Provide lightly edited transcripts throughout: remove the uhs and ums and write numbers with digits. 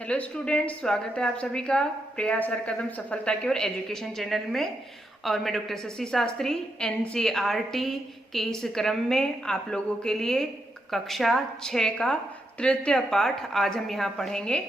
Hello students, स्वागत है आप सभी का प्रयास हर कदम सफलता की ओर एजुकेशन चैनल में। और मैं डॉक्टर शशि शास्त्री एनसीईआरटी के इस क्रम में आप लोगों के लिए कक्षा 6 का तृतीय पाठ आज हम यहाँ पढ़ेंगे,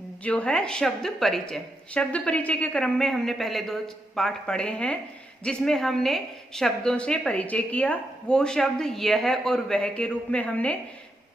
जो है शब्द परिचय। शब्द परिचय के क्रम में हमने पहले 2 पाठ पढ़े हैं, जिसमें हमने शब्दों से परिचय किया। वो शब्द यह और वह के रूप में हमने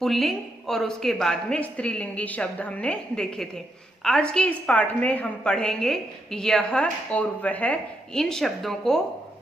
पुल्लिंग और उसके बाद में स्त्रीलिंगी शब्द हमने देखे थे। आज के इस पाठ में हम पढ़ेंगे यह और वह। इन शब्दों को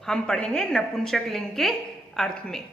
हम पढ़ेंगे नपुंसक लिंग के अर्थ में।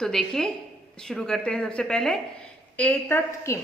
तो देखिए, शुरू करते हैं। सबसे पहले एतत् किम,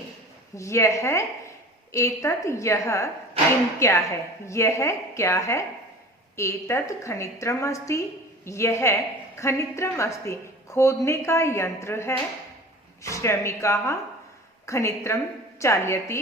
यह, एतत् यह, किम क्या है, यह क्या है। एतत् खनित्रम अस्ति, यह खनित्रम अस्ति, खोदने का यंत्र है। श्रमिकाः खनित्रम चालयति,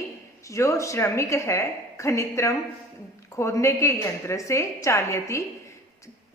जो श्रमिक है खनित्रम खोदने के यंत्र से, चालयति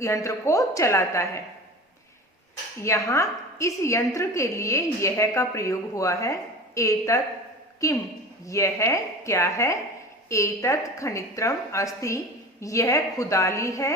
यंत्र को चलाता है। यहाँ इस यंत्र के लिए यह का प्रयोग हुआ है। एतत् किम, यह क्या है। एतत् खनित्रम अस्ति, यह खुदाली है।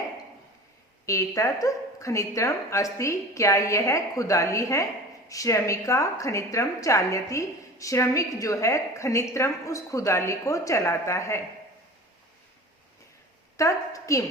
एतत् खनित्रम अस्ति, क्या यह खुदाली है। श्रमिका खनित्रम चालयति, श्रमिक जो है खनित्रम उस खुदाली को चलाता है। तत् किम,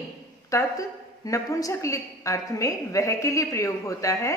तत् नपुंसक अर्थ में वह के लिए प्रयोग होता है।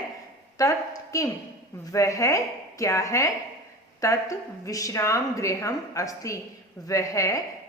तत् किम, वह क्या है। तत् विश्राम गृहम अस्ति, वह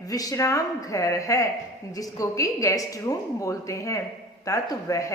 विश्राम घर है, जिसको कि गेस्ट रूम बोलते हैं। तत् वह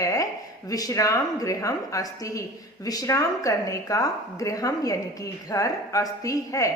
विश्राम गृहम अस्ति, विश्राम करने का गृहम यानी कि घर अस्ति है।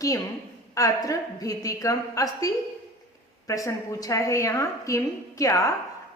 किम अत्र भीतिकम अस्ति, प्रश्न पूछा है यहाँ। किम क्या,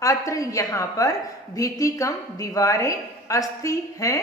अत्र यहाँ पर, भीतिकम दीवारें, अस्ति हैं,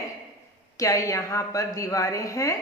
क्या यहाँ पर दीवारें हैं।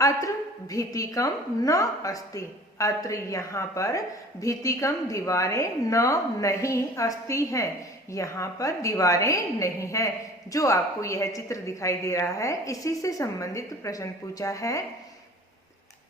अत्र भीतिकम न अस्ति, अत्र यहाँ पर भीतिकम दीवारें न नहीं, अस्ति हैं, यहाँ पर दीवारें नहीं हैं। जो आपको यह चित्र दिखाई दे रहा है, इसी से संबंधित प्रश्न पूछा है।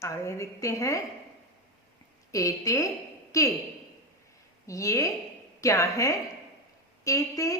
आगे देखते हैं। एते के, ये क्या है। एते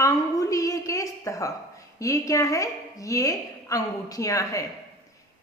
अंगुलीय के स्तः, ये क्या है, ये अंगूठियां हैं।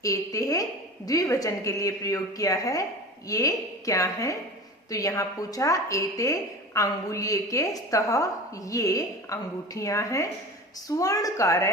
एते द्विवचन के लिए प्रयोग किया है। ये क्या है, तो यहाँ पूछा एते अंगुलीय के स्तः, ये अंगूठियां हैं। स्वर्णकार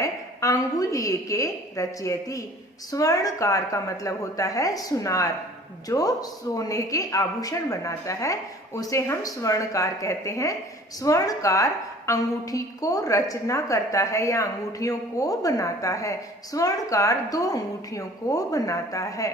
अंगुलीय के रचयति, स्वर्णकार का मतलब होता है सुनार, जो सोने के आभूषण बनाता है उसे हम स्वर्णकार कहते हैं। स्वर्णकार अंगूठी को रचना करता है या अंगूठियों को बनाता है। स्वर्णकार 2 अंगूठियों को बनाता है।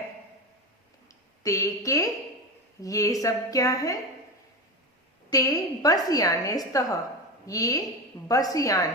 ते के, ये सब क्या है। ते बसयाने स्तः, ये बसयान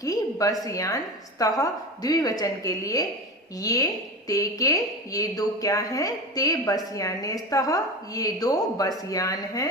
की बसयान, स्तः द्विवचन के लिए। ये ते के, ये 2 क्या हैं, ते बसयाने स्तः, ये 2 बसयान हैं।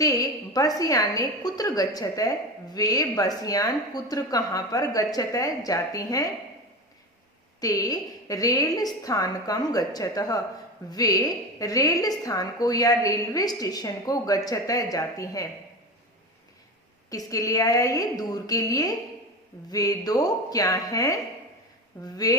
ते बसयाने कुत्र गच्छते, वे बसयान कुत्र कहाँ पर गच्छते जाती हैं। ते रेल स्थानकम गच्छतः, वे रेल स्थान को या रेलवे स्टेशन को गच्छते जाती हैं। किसके लिए आया ये, दूर के लिए। वे 2 क्या हैं, वे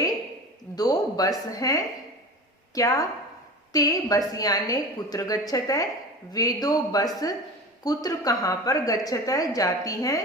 2 बस हैं। क्या, ते बसयाने कुत्र गच्छते, वे 2 बस कुत्र कहाँ पर गच्छते जाती हैं।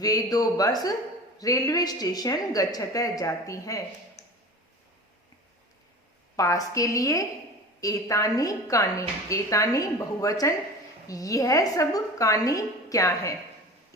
वे 2 बस रेलवे स्टेशन गच्छते जाती हैं। पास के लिए एतानी कानी, एतानी बहुवचन, यह सब कानी क्या है।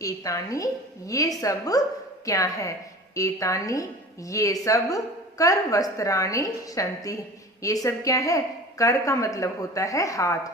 एतानी, ये सब क्या है। एतानी, ये सब कर वस्त्राणि सन्ति, ये सब क्या है। कर का मतलब होता है हाथ,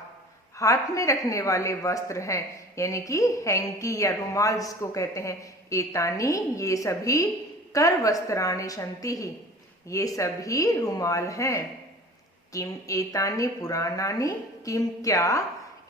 हाथ में रखने वाले वस्त्र हैं, यानी कि हैंकी या रुमाल जिसको कहते हैं। एतानी, ये सभी कर वस्त्राणि सन्ति, ये सभी रुमाल हैं। किम एतानी पुराणानि, किम क्या,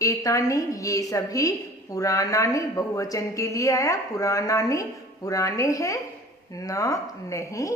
एतानी ये सभी, पुराणानि बहुवचन के लिए आया। पुराणानि पुराने हैं, न नहीं,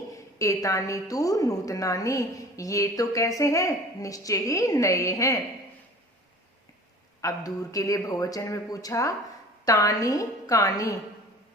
एतानी तु नूतनानी, ये तो कैसे हैं, निश्चय ही नए हैं। अब दूर के लिए बहुवचन में पूछा, तानी कानी,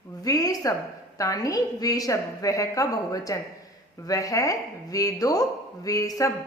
वे सब, तानी वे सब, वह का बहुवचन, वह वे दो वे सब।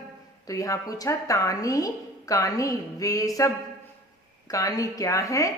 तो यहाँ पूछा तानी कानी, वे सब, कानी क्या है,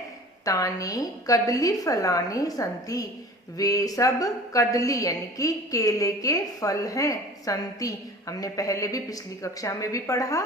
तानी कदली फलानी संति, वे सब कदली यानी कि केले के फल हैं, संति हमने पहले भी पिछली कक्षा में भी पढ़ा।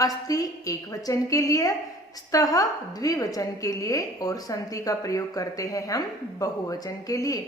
अस्ति एक वचन के लिए, स्तः द्विवचन के लिए और संति का प्रयोग करते हैं हम बहुवचन के लिए।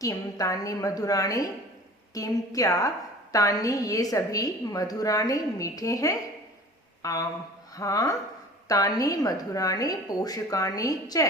किम तानी मधुराणी, किम क्या, तानी ये सभी, मधुराणी मीठे हैं, आम हाँ, तानी मधुराणी पोषकाणी च,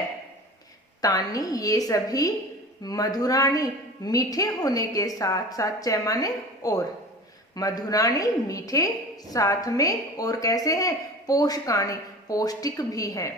तानी ये सभी, मधुराणी मीठे होने के साथ साथ, च माने और, मधुराणी मीठे साथ में और कैसे हैं, पोषकाणी पौष्टिक भी हैं,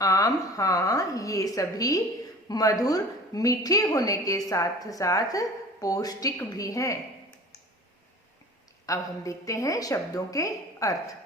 आम हाँ ये सभी, मधुर मीठे होने के साथ साथ पौष्टिक भी हैं। अब हम देखते हैं शब्दों के अर्थ।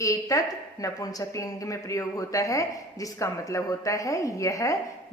एतत् नपुंसकलिंग में प्रयोग होता है, जिसका मतलब होता है यह,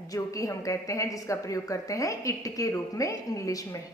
जो कि हम कहते हैं जिसका प्रयोग करते हैं इट के रूप में इंग्लिश में।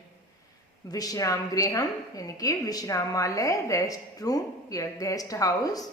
विश्राम गृहम यानी कि विश्रामालय, रेस्ट रूम या गेस्ट हाउस।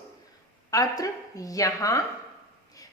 अत्र यहाँ,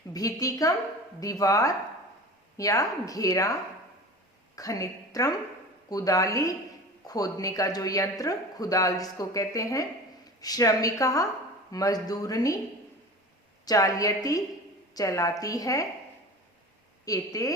भीतिकम दीवार या घेरा, खनित्रम कुदाली खोदने का जो यंत्र, खुदाल जिसको कहते हैं, श्रमिका मजदूरनी, चालयती चलाती है, एते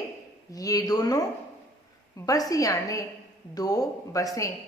ये दोनों, बस यानी दो बसें।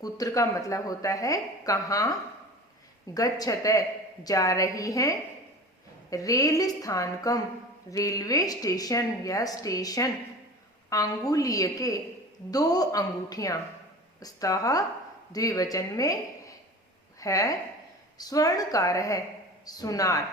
कुत्र का मतलब होता है कहाँ, गच्छते जा रही हैं, रेल स्थानकम रेलवे स्टेशन या स्टेशन, अंगुलीय के दो अंगूठियां, स्तः द्विवचन में है, स्वर्णकार है सुनार,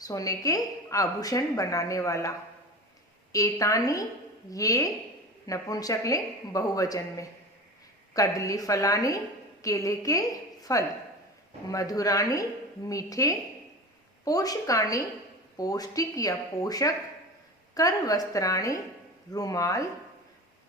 सोने के आभूषण बनाने वाला। एतानी ये नपुंसकलिंग बहुवचन में। कदली फलानी केले के फल, मधुरानी मीठे, पोषकाणी पौष्टिक या पोषक, कर वस्त्राणी रुमाल,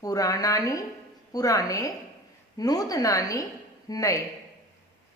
पुराणानी पुराने, नूतनानी नए,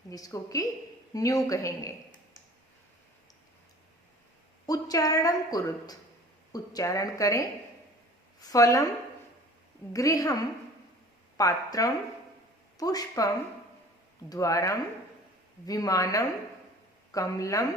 जिसको कि न्यू कहेंगे। उच्चारणम कुरुत, उच्चारण करें। फलम, गृहम, पात्रम, पुष्पम, द्वारम, विमानम, कमलम,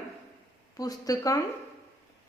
पुस्तकम,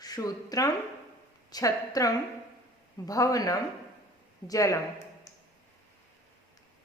सूत्रम, छत्रम, भवनम, जलम।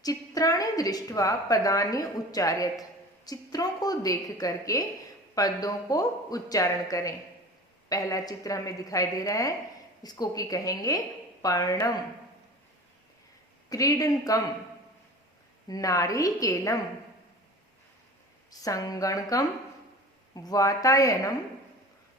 चित्राणि दृष्ट्वा पदानि उच्चार्यत, चित्रों को देख करके पदों को उच्चारण करें। पहला चित्र हमें दिखाई दे रहा है, इसको की कहेंगे पर्णम। क्रीडनकम, नारिकेलम, संगणकम, वातायनम,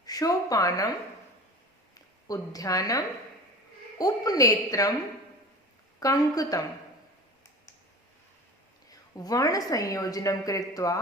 सोपानम, उद्यानम, उपनेत्रम, कंकतम। वर्ण संयोजनम कृत्वा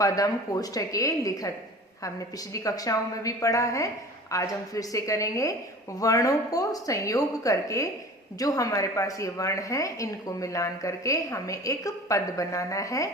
पदम कोष्ठके लिखत, हमने पिछली कक्षाओं में भी पढ़ा है, आज हम फिर से करेंगे। वर्णों को संयोग करके जो हमारे पास ये वर्ण हैं, इनको मिलान करके हमें एक पद बनाना है।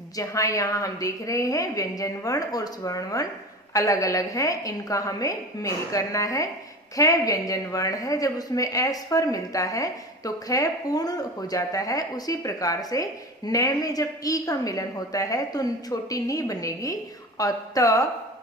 जहां यहाँ हम देख रहे हैं व्यंजन वर्ण और स्वर्ण वर्ण अलग अलग हैं, इनका हमें मेल करना है। ख व्यंजन वर्ण है, जब उसमें एस फर मिलता है तो ख पूर्ण हो जाता है। उसी प्रकार से न में जब ई का मिलन होता है तो छोटी नी बनेगी और त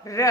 र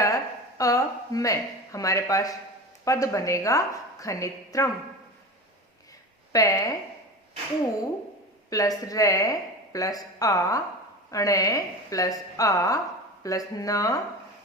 अ में हमारे पास पद बनेगा खनित्रम। प उ प्लस रे प्लस आ, अण प्लस आ प्लस न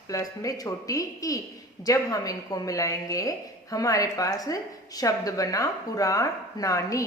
प्लस में छोटी ई, जब हम इनको मिलाएंगे हमारे पास शब्द बना पुराणानी।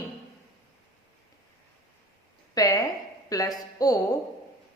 प प्लस ओ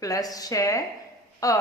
प्लस श, अ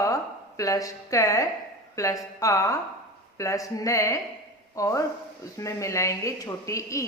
प्लस क प्लस आ प्लस न और उसमें मिलाएंगे छोटी ई,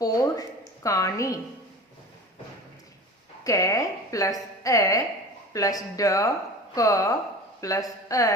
पोषकाणी। कै प्लस ए प्लस ड क प्लस अ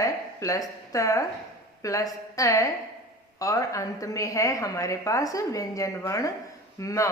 प्लस त प्लस अ और अंत में है हमारे पास व्यंजन वर्ण म।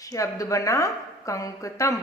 शब्द बना कंकतम।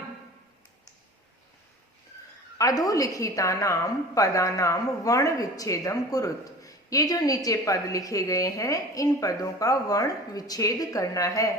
अधोलिखितानां पदानां वर्ण विच्छेदम कुरुत। ये जो नीचे पद लिखे गए हैं इन पदों का वर्ण विच्छेद करना है।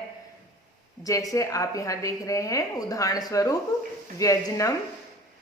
जैसे आप यहाँ देख रहे हैं उदाहरण स्वरूप व्यजनम,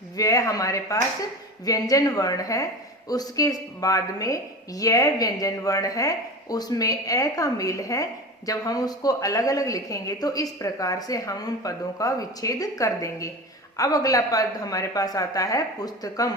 व्य हमारे पास व्यंजन वर्ण है, उसके बाद में यह व्यंजन वर्ण है, उसमें ए का मेल है। जब हम उसको अलग अलग लिखेंगे तो इस प्रकार से हम उन पदों का विच्छेद कर देंगे। अब अगला पद हमारे पास आता है पुस्तकम।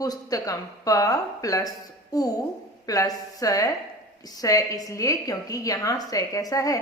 पुस्तकम प प्लस उ प्लस स इसलिए क्योंकि यहाँ स कैसा है,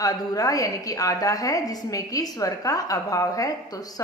अधूरा यानी कि आधा है, जिसमें कि स्वर का अभाव है। तो स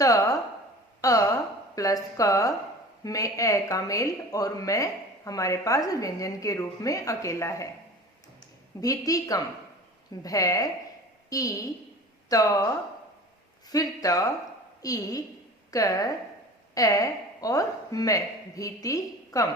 त अ प्लस क में ए का मेल और मैं हमारे पास व्यंजन के रूप में अकेला है। भीतिकम भय ई त फिर त ई क ए और मैं भीति कम।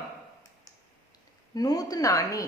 नूतनानी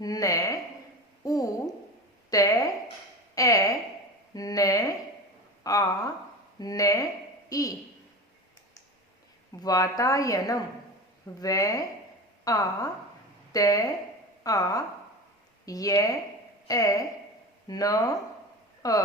न उ ते ए न आ न ई। वातायनम वे आ ते आ ये ए न अ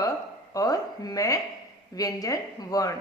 और मैं व्यंजन वर्ण।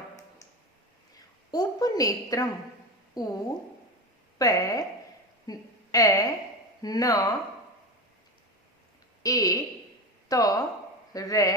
उपनेत्रम उ पे ए न ए त रे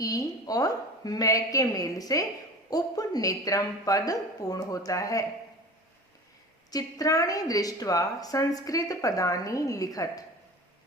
ई और मैं के मेल से उपनेत्रम पद पूर्ण होता है। चित्राणि दृष्ट्वा संस्कृत पदानि लिखत।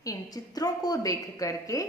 इन चित्रों को देख करके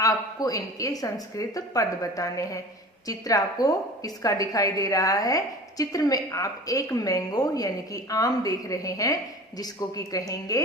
आपको इनके संस्कृत पद बताने हैं। चित्र आपको किसका दिखाई दे रहा है? चित्र में आप एक मैंगो यानी कि आम देख रहे हैं, जिसको कि कहेंगे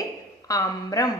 आम्रम।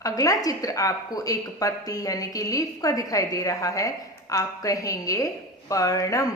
अगला चित्र आपको एक पत्ती यानी कि लीफ का दिखाई दे रहा है, आप कहेंगे पर्णम।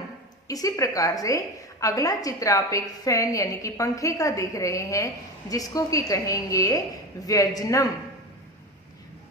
इसी प्रकार से अगला चित्र आप एक फैन यानी कि पंखे का देख रहे हैं, जिसको कि कहेंगे व्यजनम।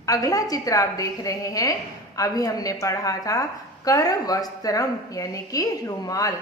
अगला चित्र आप देख रहे हैं, अभी हमने पढ़ा था कर वस्त्रम यानी कि रुमाल।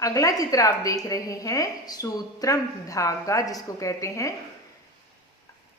अगला चित्र आप देख रहे हैं सूत्रम धागा जिसको कहते हैं।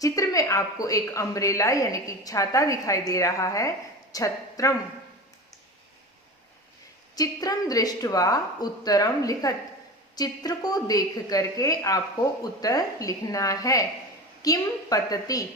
चित्र में आपको एक अम्ब्रेला यानी कि छाता दिखाई दे रहा है, छत्रम। चित्रम दृष्ट्वा उत्तरम लिखत। चित्र को देख करके आपको उत्तर लिखना है। किम पतति।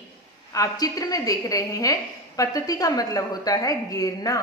आप चित्र में देख रहे हैं, पतति का मतलब होता है गिरना।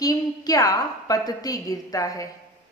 किम क्या पतति गिरता है,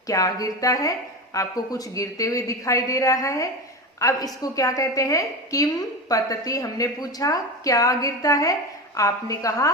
क्या गिरता है? आपको कुछ गिरते हुए दिखाई दे रहा है। अब इसको क्या कहते हैं? किम पतति। हमने पूछा क्या गिरता है, आपने कहा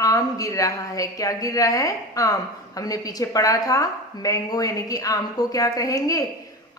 आम गिर रहा है। क्या गिर रहा है? आम। हमने पीछे पढ़ा था मैंगो यानी कि आम को क्या कहेंगे?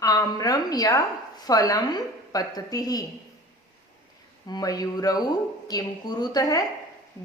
आम्रम या फलम पतति ही। मयूरऊ किम कुरुतः।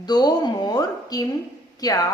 दो मोर किम क्या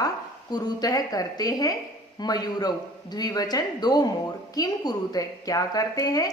कुरुतः करते हैं। मयूरऊ द्विवचन, दो मोर किम कुरुतः क्या करते हैं।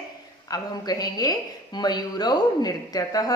अब हम कहेंगे मयूरऊ नृत्यतः।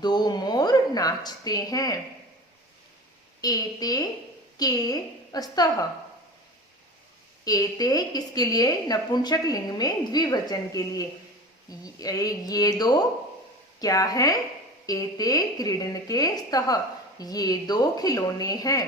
दो मोर नाचते हैं। एते के स्तः। एते किसके लिए? नपुंसक लिंग में द्विवचन के लिए। ये दो क्या हैं? एते क्रीडन के स्तः। ये दो खिलौने हैं।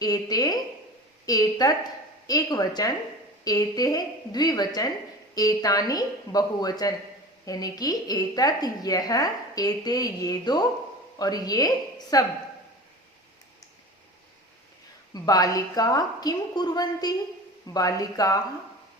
एते एतत् एक वचन, एते द्विवचन, एतानि बहुवचन। यानी कि एतत् यह, एते ये दो और ये सब। बालिका किम कुर्वन्ति। बालिका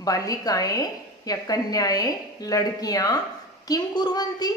बालिकाएं या कन्याएं, लड़कियां किम कुर्वन्ति।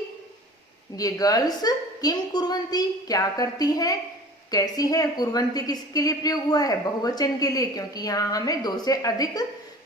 ये गर्ल्स किम कुर्वन्ति क्या करती हैं, कैसी हैं। कुर्वन्ति किसके लिए प्रयोग हुआ है? बहुवचन के लिए, क्योंकि यहाँ हमें दो से अधिक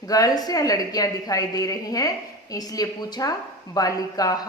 गर्ल्स या लड़कियां दिखाई दे रही हैं, इसलिए पूछा बालिकाः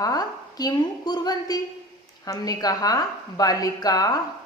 किम कुर्वन्ति। हमने कहा बालिका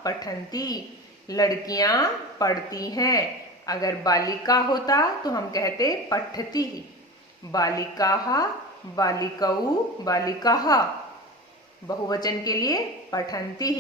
पठन्ति लड़कियां पढ़ती हैं। अगर बालिका होता तो हम कहते पठती। बालिकाः, बालिकौ, बालिकाः। बहुवचन के लिए पठन्ति।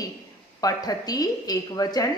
पठति एक वचन,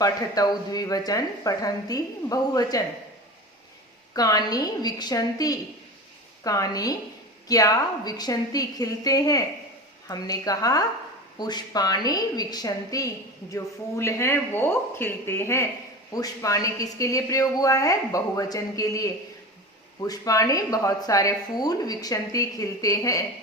पठतौ द्विवचन, पठन्ति बहुवचन। कानि विक्षन्ति। कानि क्या विक्षन्ति खिलते हैं। हमने कहा पुष्पाणि विक्षन्ति, जो फूल हैं वो खिलते हैं। पुष्पाणि किसके लिए प्रयोग हुआ है, बहुवचन के लिए। पुष्पाणि बहुत सारे फूल, विक्षन्ति खिलते हैं।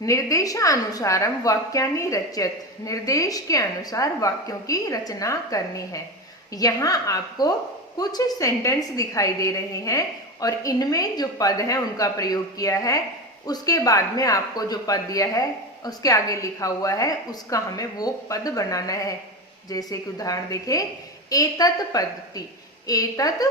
निर्देशानुसारम वाक्यानि रचयत। निर्देश के अनुसार वाक्यों की रचना करनी है। यहाँ आपको कुछ सेंटेंस दिखाई दे रहे हैं और इनमें जो पद है उनका प्रयोग किया है। उसके बाद में आपको जो पद दिया है उसके आगे लिखा हुआ है उसका हमें वो पद बनाना है। जैसे कि उदाहरण देखें, एतत् पतति, एतत्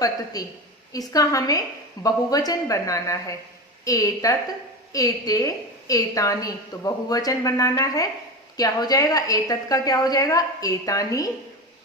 पतति, इसका हमें बहुवचन बनाना है। एतत्, एते, एतानि, तो बहुवचन बनाना है। क्या हो जाएगा, एतत् का क्या हो जाएगा, एतानि।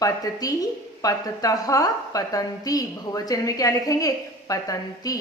पतति, पततः, पतन्ति, बहुवचन में क्या लिखेंगे, पतन्ति।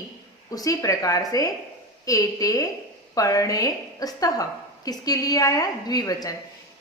उसी प्रकार से एते पर्णे स्तः, किसके लिए आया, द्विवचन।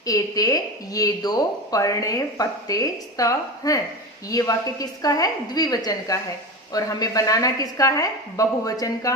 एते ये दो, पर्णे पत्ते, स्तः हैं। ये वाक्य किसका है, द्विवचन का है और हमें बनाना किसका है, बहुवचन का।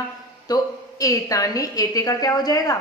तो एतानि, एते का क्या हो जाएगा,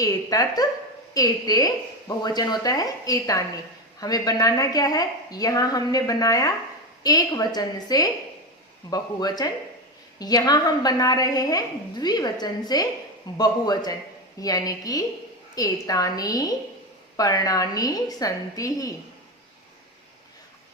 एतत्, एते, बहुवचन होता है एतानि। हमें बनाना क्या है, यहाँ हमने बनाया एक वचन से बहुवचन, यहाँ हम बना रहे हैं द्विवचन से बहुवचन, यानी कि एतानि पर्णानि सन्ति।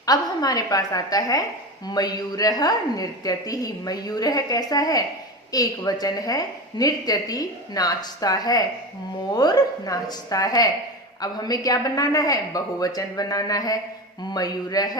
अब हमारे पास आता है मयूरः नृत्यति। मयूरः कैसा है, एक वचन है, नृत्यति नाचता है, मोर नाचता है। अब हमें क्या बनाना है, बहुवचन बनाना है। मयूरः,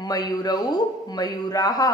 मयूरौ, मयूराः,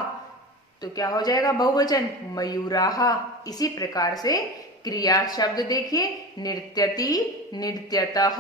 तो क्या हो जाएगा बहुवचन, मयूराः। इसी प्रकार से क्रिया शब्द देखिए, नृत्यति, नृत्यतः,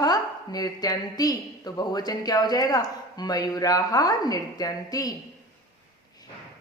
नृत्यन्ति, तो बहुवचन क्या हो जाएगा, मयूराः नृत्यन्ति।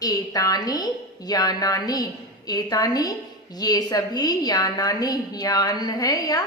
एतानि यानानि, एतानि ये सभी, यानानि यान है या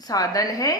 साधन है,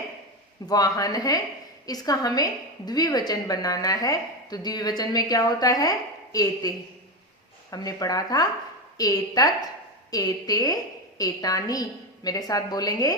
वाहन है। इसका हमें द्विवचन बनाना है। तो द्विवचन में क्या होता है, एते। हमने पढ़ा था एतत्, एते, एतानि। मेरे साथ बोलेंगे,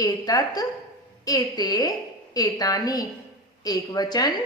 एतत्, एते, एतानि। एक वचन,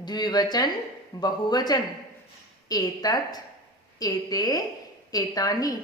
द्विवचन, बहुवचन। एतत्, एते, एतानि।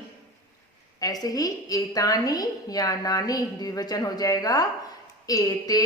ऐसे ही एतानि यानानि, द्विवचन हो जाएगा एते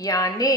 याने।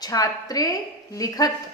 छात्रे लिखत,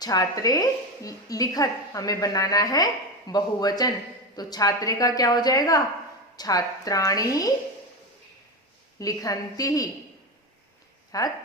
छात्रे लिखत, हमें बनाना है बहुवचन। तो छात्रे का क्या हो जाएगा, छात्राणि लिखन्ति।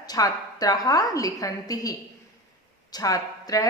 छात्राः लिखन्ति। छात्र,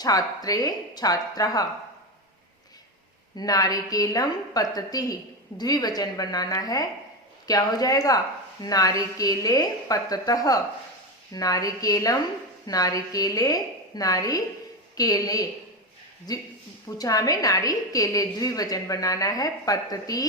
छात्रे, छात्रः। नारिकेलम पतति, द्विवचन बनाना है। क्या हो जाएगा, नारिकेले पततः। नारिकेलम, नारिकेले, नारिकेले। पूछा हमें नारिकेले, द्विवचन बनाना है। पतति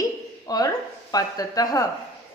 और पततः,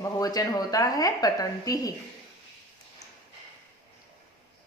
बहुवचन होता है पतन्ति।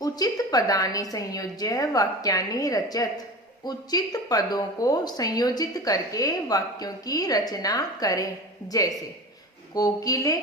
उचित पदानि संयोज्य वाक्यानि रचत। उचित पदों को संयोजित करके वाक्यों की रचना करें। जैसे कोकिले,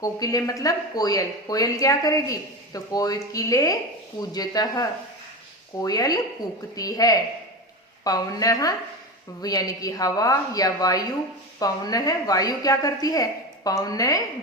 कोकिले मतलब कोयल, कोयल क्या करेगी, तो कोकिले कूजतः, कोयल कूकती है। पवनः यानी कि हवा या वायु, पवनः वायु क्या करती है, पवन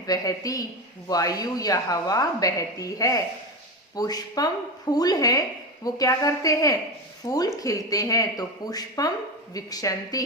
बहती, वायु या हवा बहती है। पुष्पम फूल हैं, वो क्या करते हैं, फूल खिलते हैं, तो पुष्पम विक्षन्ति।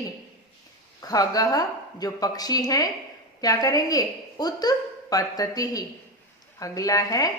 खगः जो पक्षी हैं क्या करेंगे, उत्पतति। अगला है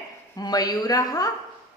मयूरः,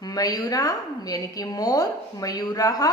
मयूरा यानी कि मोर, मयूरः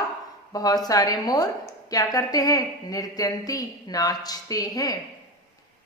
बहुत सारे मोर क्या करते हैं, नृत्यन्ति नाचते हैं।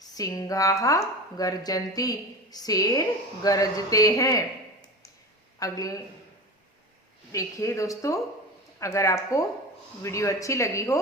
सिंहाः गर्जन्ति शेर गरजते हैं। अगले देखिए दोस्तों, अगर आपको वीडियो अच्छी लगी हो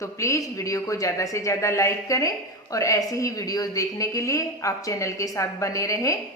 तो प्लीज वीडियो को ज्यादा से ज्यादा लाइक करें और ऐसे ही वीडियोस देखने के लिए आप चैनल के साथ बने रहें।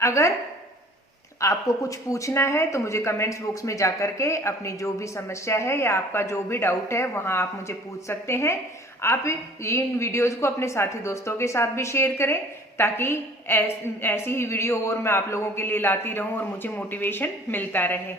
अगर आपको कुछ पूछना है तो मुझे कमेंट्स बॉक्स में जाकर के अपनी जो भी समस्या है या आपका जो भी डाउट है वहां आप मुझे पूछ सकते हैं। आप इन वीडियोस को अपने साथी दोस्तों के साथ भी शेयर करें ताकि ऐसी ही वीडियो और मैं आप लोगों के लिए लाती रहूं और मुझे मोटिवेशन मिलता रहे।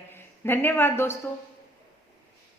धन्यवाद दोस्तों।